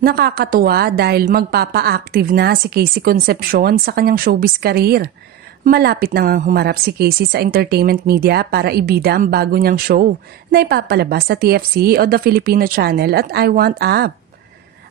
Nakakatuwa dahil magpapa-active na si Casey Concepcion sa kanyang showbiz career. Malapit na ngang humarap si Casey sa entertainment media para ibida ang bago niyang show na ipapalabas sa TFC o The Filipino Channel at I Want Up.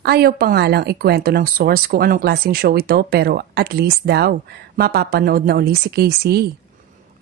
Ayaw pa nga lang ikwento ng source kung anong klaseng show ito pero at least daw, mapapanood na uli si Casey.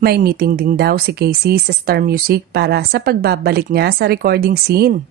May meeting din daw si Casey sa Star Music para sa pagbabalik niya sa recording scene.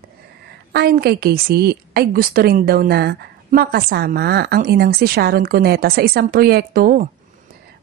Ayon kay Casey ay gusto rin daw na makasama ang inang si Sharon Cuneta sa isang proyekto.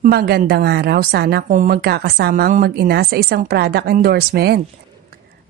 Magandang araw sana kung magkakasama ang mag-ina sa isang product endorsement.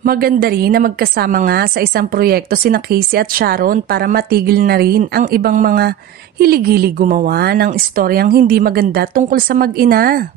Maganda rin na magkasama nga sa isang proyekto sina Casey at Sharon para matigil na rin ang ibang mga hilig-hilig gumawa ng istoryang hindi maganda tungkol sa mag-ina.